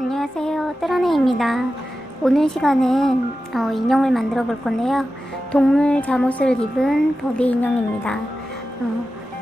안녕하세요, 뜨라네입니다. 오늘 시간은 인형을 만들어 볼 건데요. 동물 잠옷을 입은 버비 인형입니다.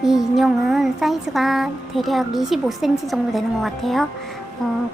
이 인형은 사이즈가 대략 25cm 정도 되는 것 같아요.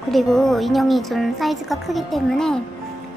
그리고 인형이 좀 사이즈가 크기 때문에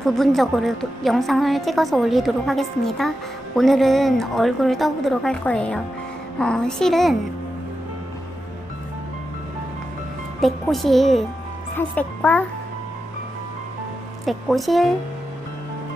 부분적으로 영상을 찍어서 올리도록 하겠습니다. 오늘은 얼굴을 떠보도록 할 거예요. 실은 네코실 살색과 네코실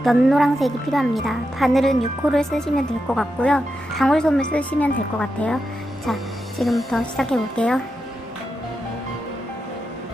연노랑색이 필요합니다. 바늘은 6호를 쓰시면 될 것 같고요. 방울솜을 쓰시면 될 것 같아요. 자, 지금부터 시작해 볼게요.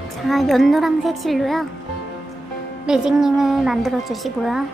자, 연노랑색 실로요, 매직링을 만들어 주시고요.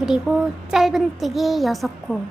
그리고 짧은뜨기 6코,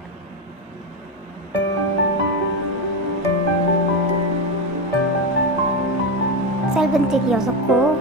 짧은뜨기 6코,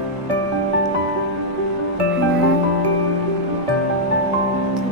하나, 둘,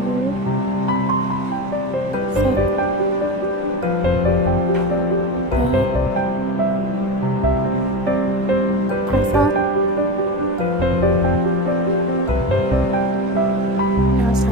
셋, 넷, 다섯, 여섯.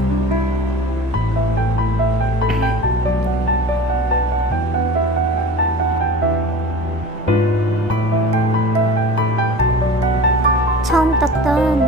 처음 떴던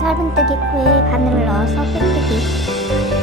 짧은뜨기 코에 바늘을 넣어서 빼뜨기,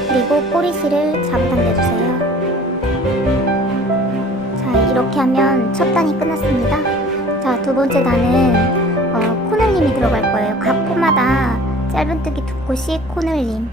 그리고 꼬리실을 잡아당겨주세요. 자, 이렇게 하면 첫 단이 끝났습니다. 자, 두 번째 단은 코늘림이 들어갈 거예요. 각 코마다 짧은뜨기 2코씩 코늘림,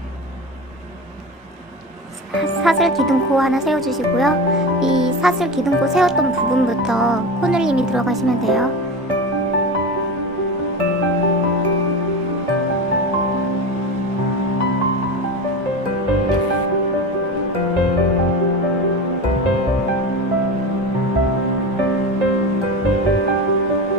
사슬 기둥코 하나 세워주시고요. 이 사슬 기둥코 세웠던 부분부터 코늘림이 들어가시면 돼요.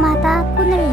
마다 코늘림,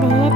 넷,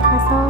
다섯,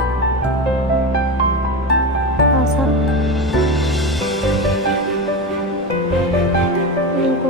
여섯, 일곱,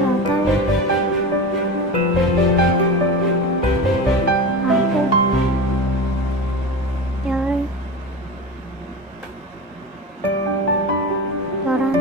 여덟, 아홉, 열, 열하나,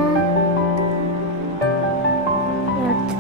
열둘.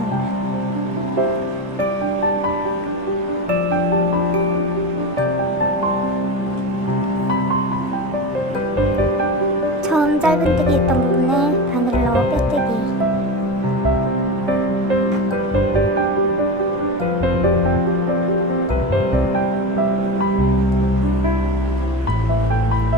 처음 짧은뜨기 했던 부분에 바늘을 넣어 빼뜨기.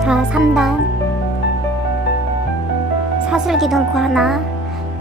자, 3단 사슬 기둥코 하나,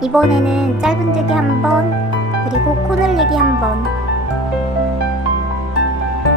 이번에는 짧은뜨기 한 번, 그리고 코늘리기 한 번.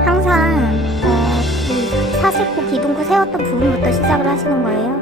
항상 이 사슬코 기둥코 세웠던 부분부터 시작을 하시는 거예요.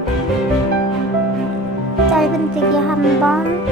짧은뜨기 한 번,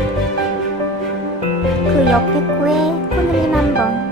그 옆에 코에 코늘림 한 번,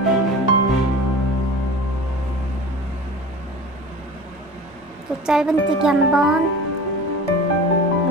또 짧은뜨기 한 번,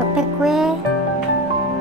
옆에 코에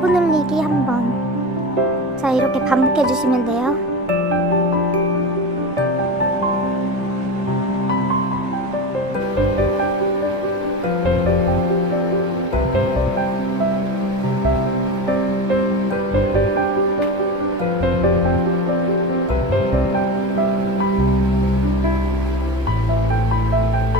코늘리기 한 번. 자, 이렇게 반복해 주시면 돼요.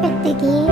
빼뜨기,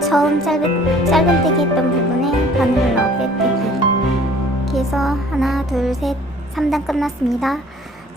처음 짧은뜨기 했던 부분에 바늘을 넣어 빼뜨기. 이렇게 해서 하나, 둘, 셋, 3단 끝났습니다.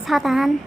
4단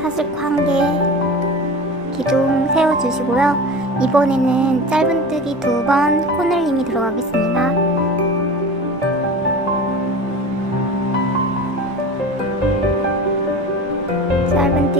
사슬코 1개 기둥 세워주시고요. 이번에는 짧은뜨기 2번 코늘림이 들어가겠습니다.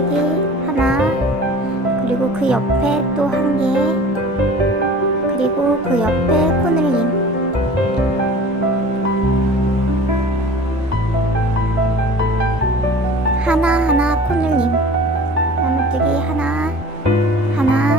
짧은뜨기 하나, 그리고 그 옆에 또 한 개, 그리고 그 옆에 코늘림. 하나하나 코늘림. 짧은뜨기 하나, 하나,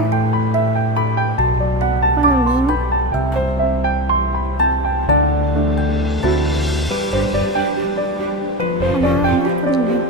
코늘림. 하나하나 코늘림.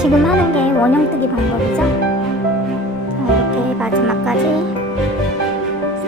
지금 하는 게 원형뜨기 방법이죠. 자, 이렇게 마지막까지 해서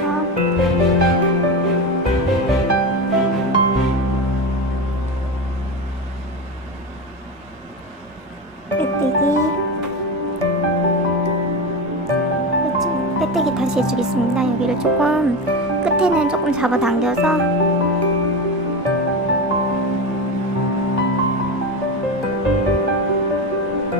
빼뜨기 다시 해주겠습니다. 여기를 조금 끝에는 조금 잡아당겨서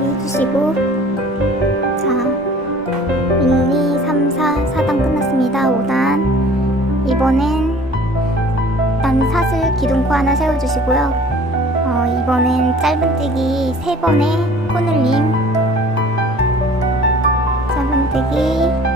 해주시고, 자 1, 2, 3, 4, 4단 끝났습니다. 5단. 이번엔 일단 사슬 기둥코 하나 세워주시고요. 이번엔 짧은뜨기 3번에 코늘림, 짧은뜨기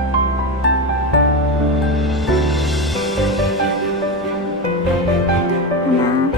하나,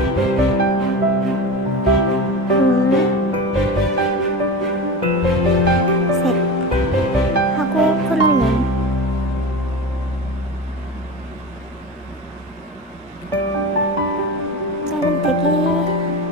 짧은뜨기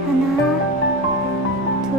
하나, 둘,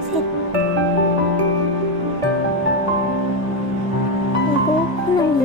셋, 그리고 코늘림.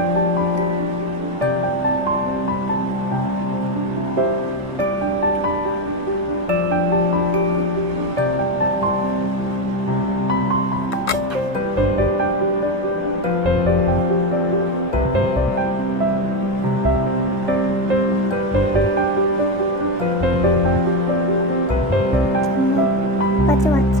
여기까지 왔죠?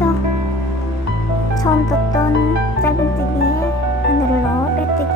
처음 떴던 짧은뜨기에 바늘을 넣어 빼뜨기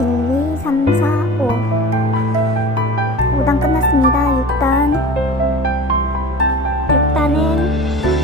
1, 2, 3, 4, 5 5단 끝났습니다. 6단은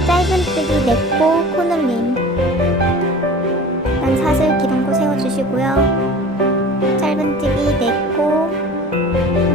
짧은뜨기 4코 코늘림. 일단 사슬 기둥코 세워주시고요. 짧은뜨기 4코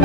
하나,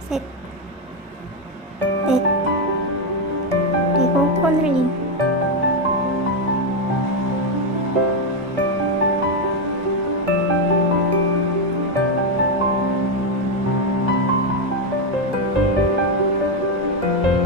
셋, 넷, 그리고 코늘림.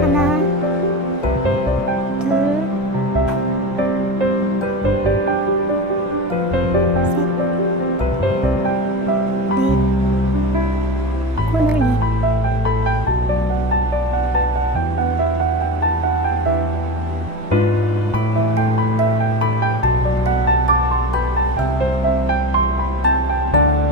하나, 둘,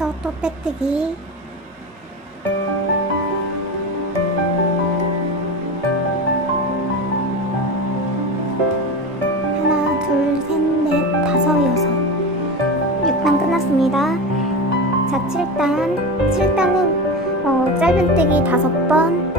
해서 또 빼뜨기. 하나, 둘, 셋, 넷, 다섯, 여섯. 6단 끝났습니다. 자, 7단. 7단은 짧은뜨기 5번,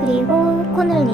그리고 코늘림.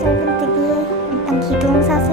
짧은뜨기, 일단 기둥사슬,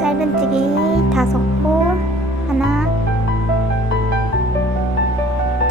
짧은뜨기 5코, 하나,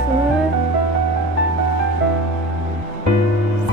둘, 셋,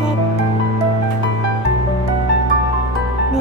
넷,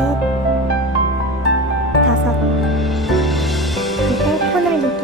다섯. 그리고 코늘리기.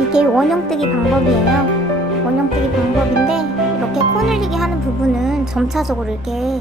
이게 원형뜨기 방법이에요. 원형뜨기 방법인데, 이렇게 코늘리기 하는 부분은 점차적으로 이렇게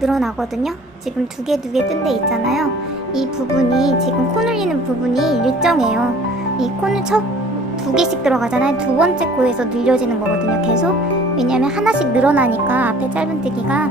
늘어나거든요. 지금 두 개 뜬 데 있잖아요. 이 부분이, 지금 코늘리는 부분이 일정해요. 이 코는 첫 2개씩 들어가잖아요. 두 번째 코에서 늘려지는 거거든요, 계속. 왜냐면 하나씩 늘어나니까, 앞에 짧은뜨기가.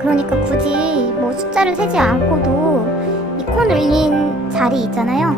그러니까 굳이 뭐 숫자를 세지 않고도 이 코 늘린 자리 있잖아요.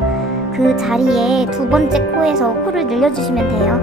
그 자리에 두 번째 코에서 코를 늘려주시면 돼요.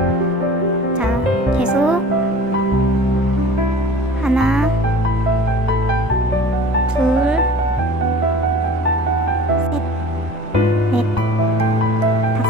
자, 계속 하나, 둘, 셋, 넷, 다섯,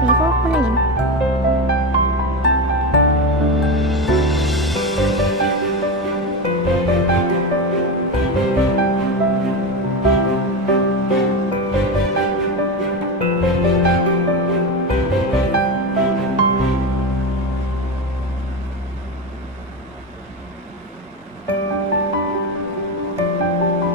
그리고 코늘림.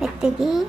빼뜨기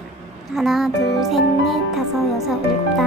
하나, 둘, 셋, 넷, 다섯, 여섯, 7단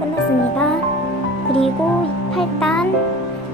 끝났습니다. 그리고 8단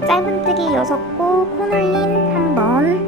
짧은뜨기 6코, 코늘림 1번.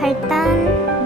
8단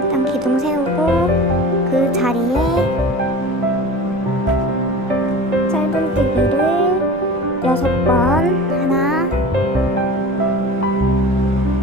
일단 기둥 세우고 그 자리에 짧은뜨기를 6번. 하나,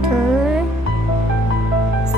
둘, 셋,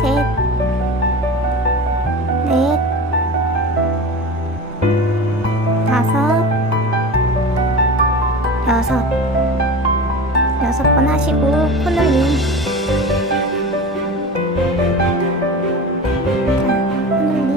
넷, 다섯, 여섯 번 하시고 코늘림. 자, 코늘림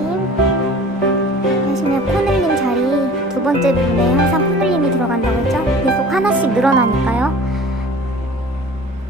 하시면 코늘림 자리 두 번째 부분에 항상 코늘림이 들어간다고 했죠? 계속 하나씩 늘어나니까요.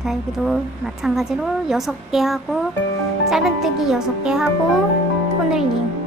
자, 여기도 마찬가지로 6개 하고 짧은뜨기 6개 하고 코늘림.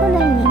코늘림.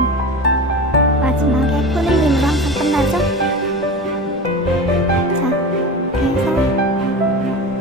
마지막에 코늘림으로 항상 끝나죠? 자, 그래서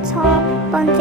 첫 번째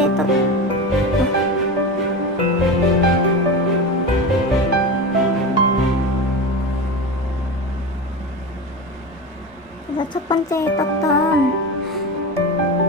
그래서 첫 번째 떴던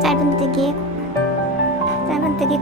짧은뜨기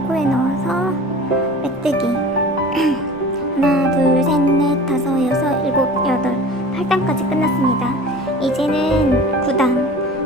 코에 넣어서 메뜨기 하나, 둘, 셋, 넷, 다섯, 여섯, 일곱, 여덟, 8단까지 끝났습니다. 이제는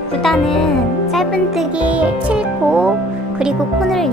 9단은 짧은뜨기 7코 그리고 코늘림.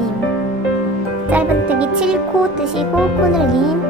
짧은뜨기 7코 뜨시고 코늘림.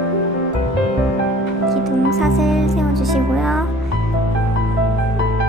기둥사슬 세워주시고요.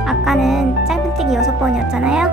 아까는 짧은뜨기 6번이었잖아요.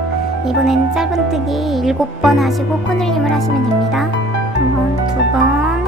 이번엔 짧은뜨기 7번 하시고 코늘림을 하시면 됩니다. 1번, 2번,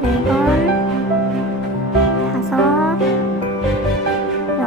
3번, 4번,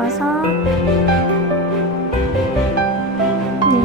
4번, 5, 6, 7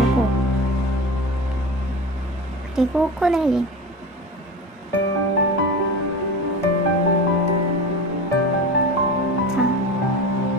그리고 코늘림.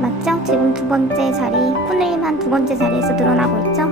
맞죠? 지금 두 번째 자리, 코늘림 한 두 번째 자리에서 늘어나고 있죠?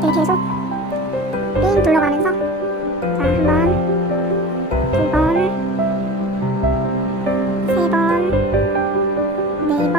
네, 계속 삥 둘러가면서 자, 한 번, 두 번, 세 번, 네 번,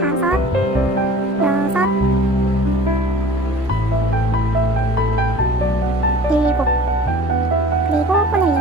다섯, 여섯, 일곱 그리고 코늘림.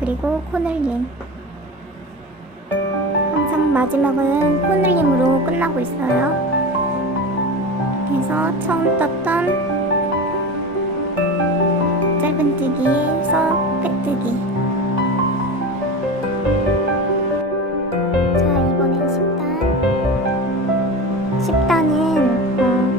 그리고 코늘림. 항상 마지막은 코늘림으로 끝나고 있어요. 그래서 처음 떴던 짧은뜨기에서 빼뜨기. 자, 이번엔 10단. 10단은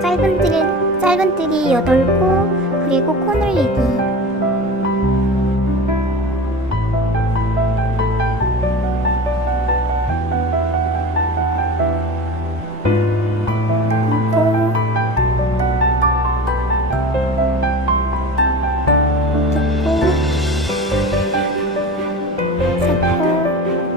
짧은뜨기 8코 그리고 코늘리기.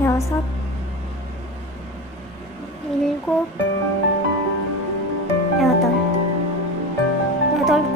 여섯, 일곱, 여덟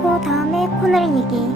코 다음에 코늘리기.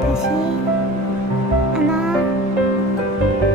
다시 하나,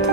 둘,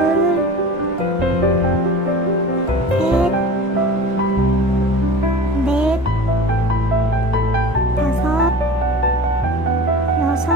셋, 넷, 다섯, 여섯,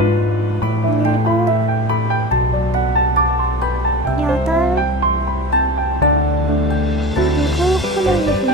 일곱, 여덟, 그리고 코늘리기.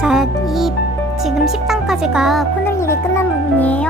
자, 지금 10단까지가 코늘리기 끝난 부분이에요.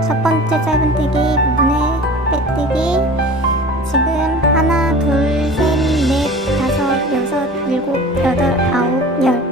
첫 번째 짧은뜨기 부분에 빼뜨기. 지금 하나, 둘, 셋, 넷, 다섯, 여섯, 일곱, 여덟, 아홉, 열.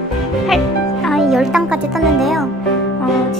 10단까지 떴는데요.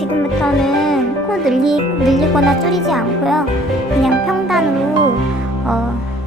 지금부터는 코 늘리거나 줄이지 않고요. 그냥 평단으로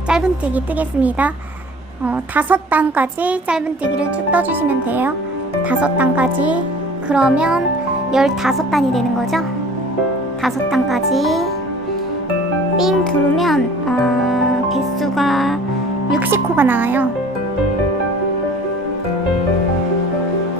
짧은뜨기 뜨겠습니다. 5단까지 짧은뜨기를 쭉 떠주시면 돼요. 5단까지. 그러면 15단이 되는 거죠. 5단까지 삥 두르면 개수가 60코가 나와요.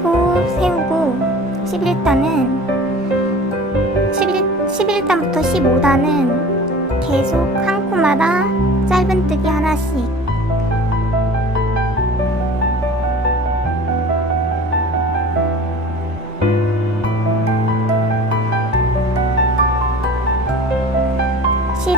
코 세우고 11단부터 15단은 계속 한 코마다 짧은뜨기 하나씩.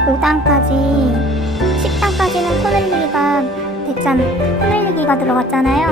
(10단까지는) 코늘리기가 들어갔잖아요.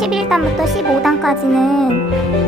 11단부터 15단까지는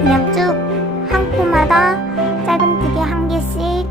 그냥 쭉 한 코마다 짧은뜨기 한 개씩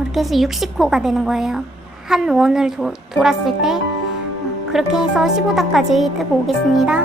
이렇게 해서 60코가 되는 거예요. 한 원을 돌았을 때. 그렇게 해서 15단까지 뜨고 오겠습니다.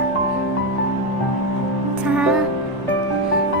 자,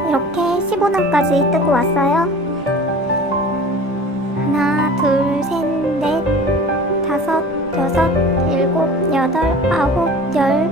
이렇게 15단까지 뜨고 왔어요. 하나, 둘, 셋, 넷, 다섯, 여섯, 일곱, 여덟, 아홉, 열.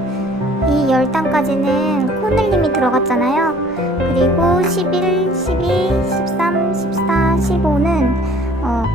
이 10단까지는 코늘림이 들어갔잖아요. 그리고 11, 12, 13, 14, 15는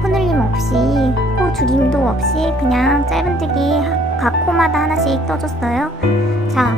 코늘림 없이, 코 죽임도 없이 그냥 짧은뜨기 각 코마다 하나씩 떠줬어요. 자,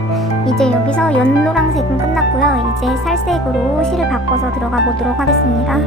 이제 여기서 연노랑색은 끝났고요. 이제 살색으로 실을 바꿔서 들어가 보도록 하겠습니다.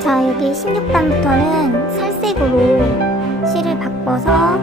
자, 여기 16단부터는 살색으로 실을 바꿔서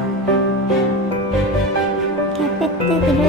이렇게 빼뜨기를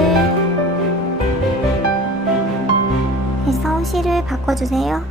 해서 실을 바꿔주세요.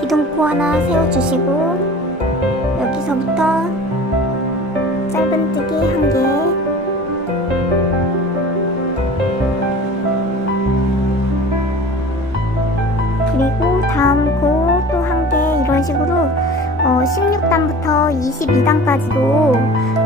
기둥코 하나 세워주시고 여기서부터 짧은뜨기 한 개, 그리고 다음 코 또 한 개, 이런 식으로 16단부터 22단까지도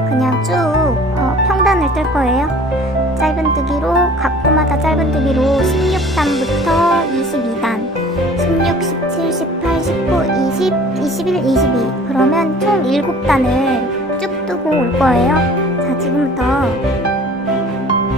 그냥 쭉 평단을 뜰 거예요. 짧은뜨기로 각 코마다 짧은뜨기로 16단부터 22단, 16, 17, 18, 19, 20, 21, 22. 그러면 총 7단을 쭉 뜨고 올 거예요. 자, 지금부터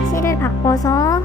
실을 바꿔서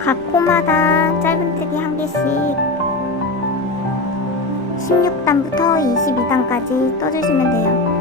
각 코마다 짧은뜨기 한 개씩 16단부터 22단까지 떠주시면 돼요.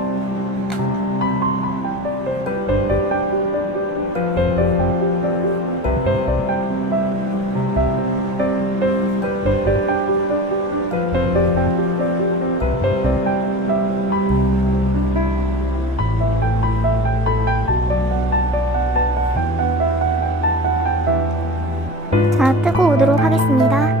자, 뜨고 오도록 하겠습니다.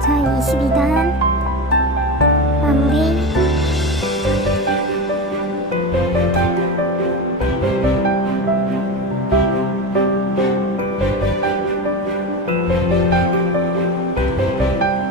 자, 22단 마무리.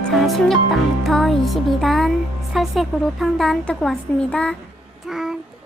자, 16단부터 22단 살색으로 평단 뜨고 왔습니다. 자,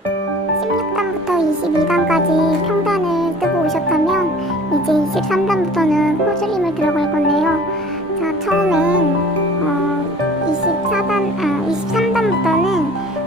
16단부터 22단까지 평단을 뜨고 오셨다면 이제 23단부터는 코줄임을 들어갈 건데요. 자, 처음엔 23단부터는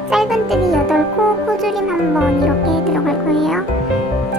짧은뜨기 8코, 코줄임 한 번 이렇게 들어갈 거예요. 자,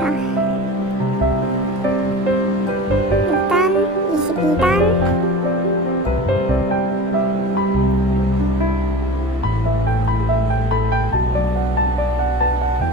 일단 22단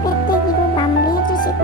빼뜨기로 마무리 해주시고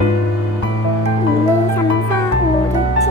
1, 2, 3, 4, 5, 6, 7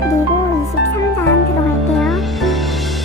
그리고 23단 들어갈게요.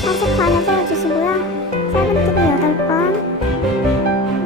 살색 하나 세워주시고요. 짧은뜨기 8번,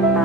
1번,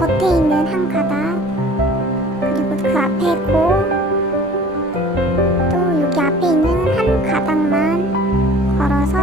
겉에 있는 한 가닥, 그리고 그 앞에 고, 또 여기 앞에 있는 한 가닥만 걸어서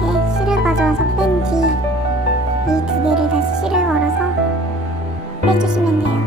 이렇게 실을 가져와서 뺀 뒤 이 두 개를 다시 실을 걸어서 빼주시면 돼요.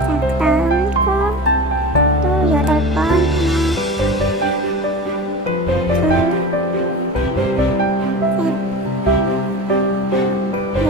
자, 그 다음 코 또 8번, 하나, 둘, 셋, 넷,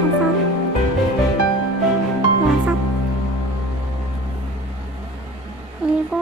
다섯, 여섯, 일곱,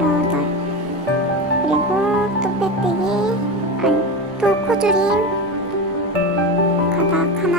여덟. 그리고 또 빼뜨기, 아니, 또 코줄임 가닥 하나.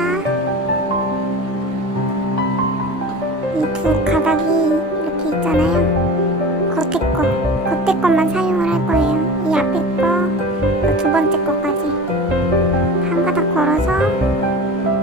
이 두 가닥이 이렇게 있잖아요. 겉에 것만 사용을 할 거예요. 이 앞에 거, 두 번째 거까지 한 가닥 걸어서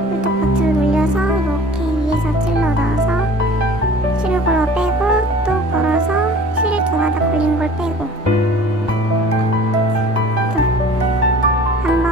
물떡 버튼을 눌려서 이렇게 위에서 찔러 넣어서 실을 걸어 빼고, 또 걸어서 실을 두 가닥 걸린 걸 빼고, 또 한 번,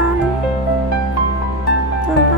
두 번,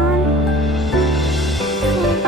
세 번,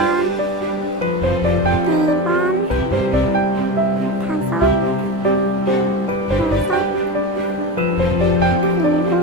네 번, 다섯, 여섯, 일곱,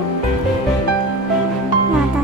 여덟.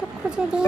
또 코줄임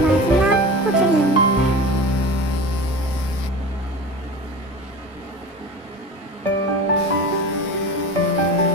마지막 코줄임.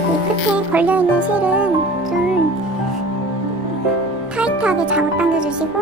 이 끝에 걸려있는 실은 좀 타이트하게 잡아당겨주시고,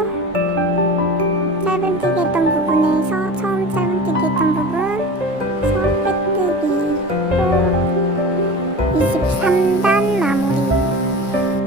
짧은뜨기 했던 부분에서 처음 짧은뜨기 했던 부분에서 빼뜨기, 또 23단 마무리,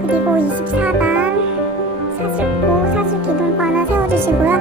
그리고 24단 사슬코, 사슬 기둥코 하나 세워주시고요.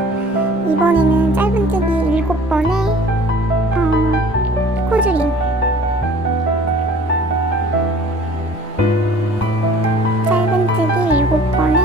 이번에는 짧은뜨기 7번에 코줄임, 짧은뜨기 7번에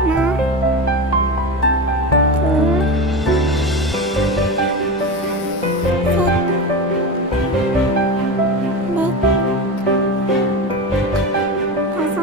하나, 둘, 셋, 넷, 다섯, 여섯,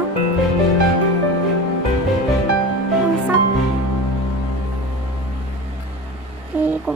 일곱.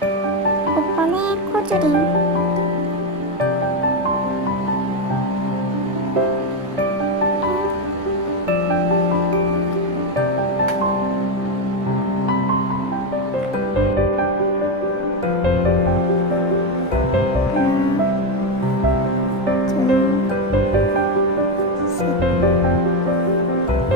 7번에 코줄임.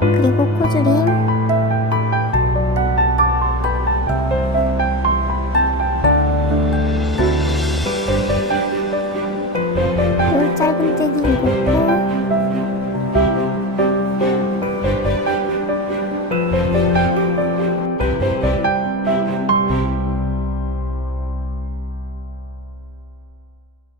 그리고 코줄임, 요 짧은뜨기 7코,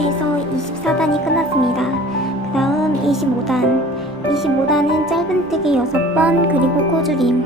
이렇게 해서 24단이 끝났습니다. 그 다음 25단. 25단은 짧은뜨기 6번 그리고 꼬줄임.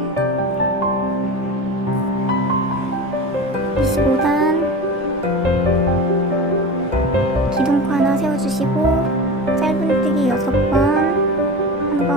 25단 기둥코 하나 세워주시고 짧은뜨기 6번, 1번,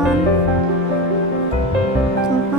2번,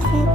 셋,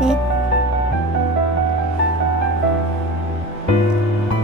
넷,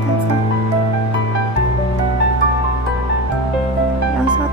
다섯, 여섯,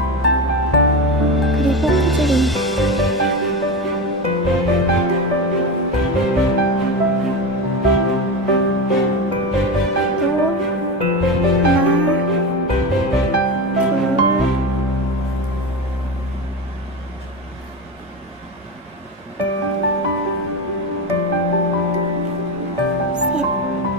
그리고 꼬줄임.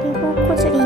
그리고 꼬줄임.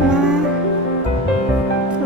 하나, 둘,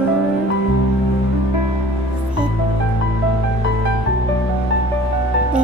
셋, 넷,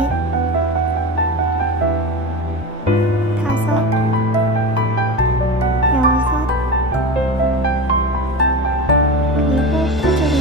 다섯, 여섯, 그리고 꼬줄임.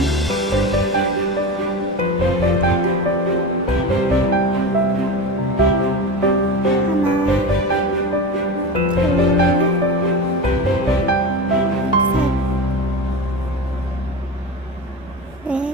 넷,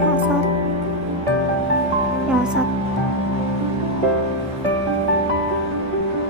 다섯, 여섯.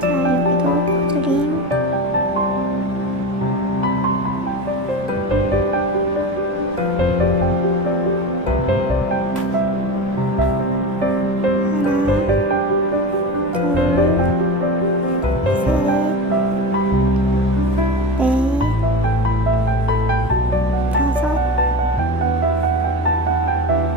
자, 여기도 꼬줄임.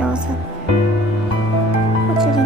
여섯, 꼬줄임.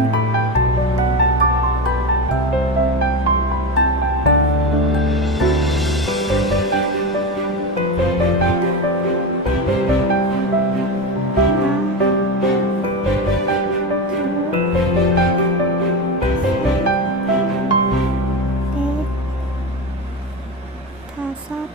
다섯,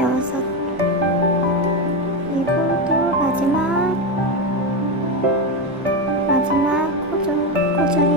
여섯. 그리고 또 마지막 꼬줄임.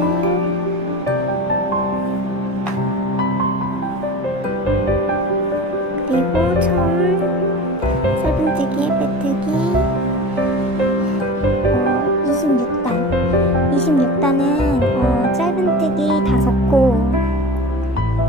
그리고 처음 짧은뜨기 빼뜨기 26단. 26단은 짧은뜨기 5코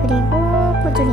그리고 꼬줄임.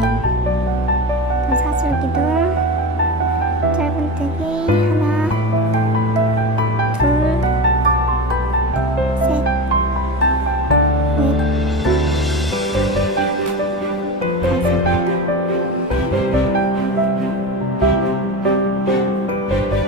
사슬기둥 짧은뜨기 하나, 둘, 셋, 넷, 다섯.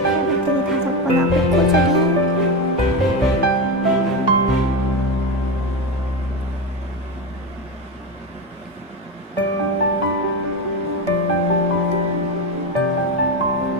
짧은뜨기 5번 하고 꼬줄임.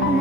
하나,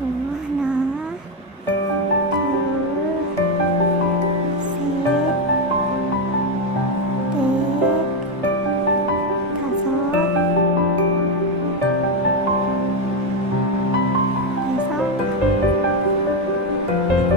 또 하나, 둘, 셋, 넷, 다섯, 여섯,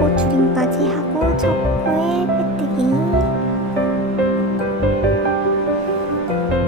코 줄임까지 하고 첫 코에 빼뜨기.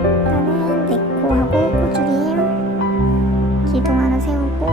일단은 내 코하고 코 줄임 기둥 하나 세우고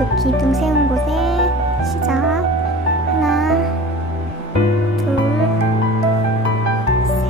그 기둥 세운 곳에 시작. 하나, 둘, 셋,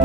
넷.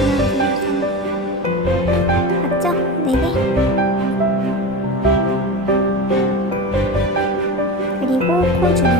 하나, 둘, 셋. 맞죠? 네 개. 그리고 코 줄임.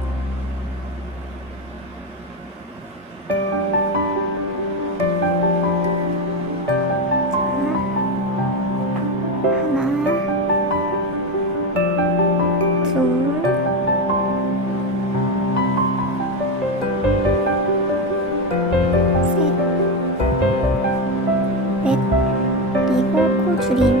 그리고 코 줄임.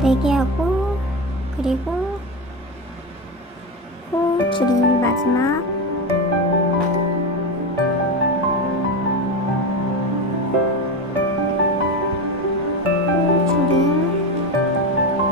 네 개 하고 그리고 코 줄임 마지막. 코 줄임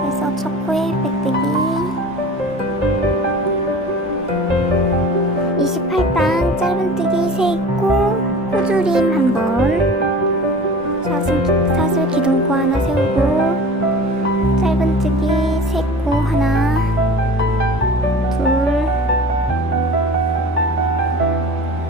해서 첫 코에 빼뜨기. 28단 짧은뜨기 3코, 코 줄임 한번. 사슬 기둥코 하나 세우고 짧은뜨기 3코 하나, 둘,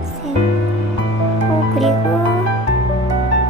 셋, 코 그리고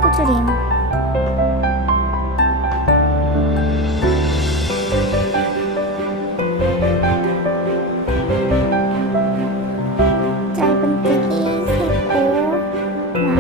코 줄임. 짧은뜨기 3코 하나,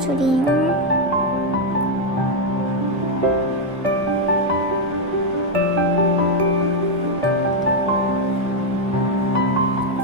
줄임.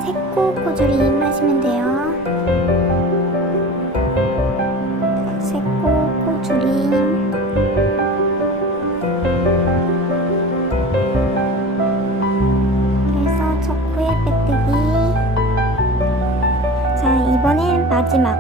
세코 코줄임 하시면 돼요. 세코 코줄임. 그래서 첫 코에 빼뜨기. 자, 이번엔 마지막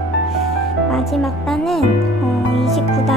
단은 29단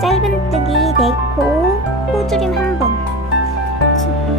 짧은뜨기 4코, 코줄임 1번.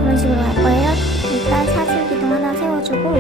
그런 식으로 할 거예요. 일단 사슬 기둥 하나 세워주고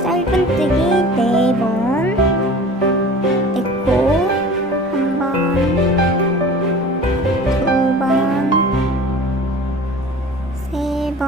짧은뜨기 4번, 4코 1번, 2번,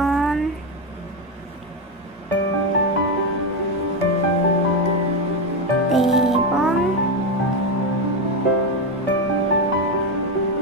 3번,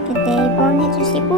4번 해주시고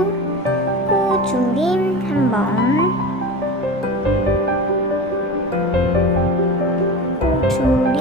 코 줄임 1번, 코 줄임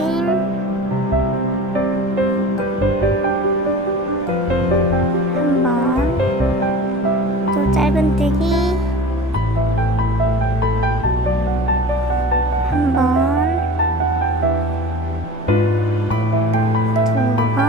1번, 또 짧은뜨기 1번, 2번,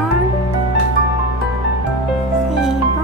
3번,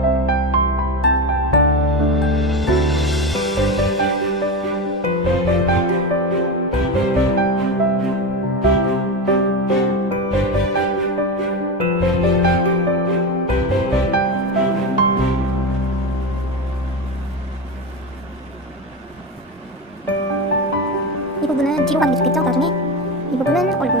이 부분은 얼굴,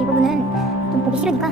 이 부분은 좀 보기 싫으니까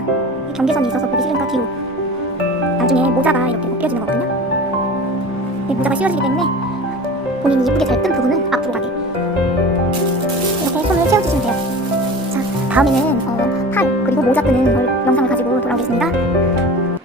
이 경계선이 있어서 보기 싫으니까 뒤로. 나중에 모자가 이렇게 벗겨지는 거거든요. 이 모자가 씌워지기 때문에 본인이 이쁘게 잘 뜬 부분은 앞으로 가게 이렇게 손을 채워주시면 돼요. 자, 다음에는 팔 그리고 모자 뜨는 영상을 가지고 돌아오겠습니다.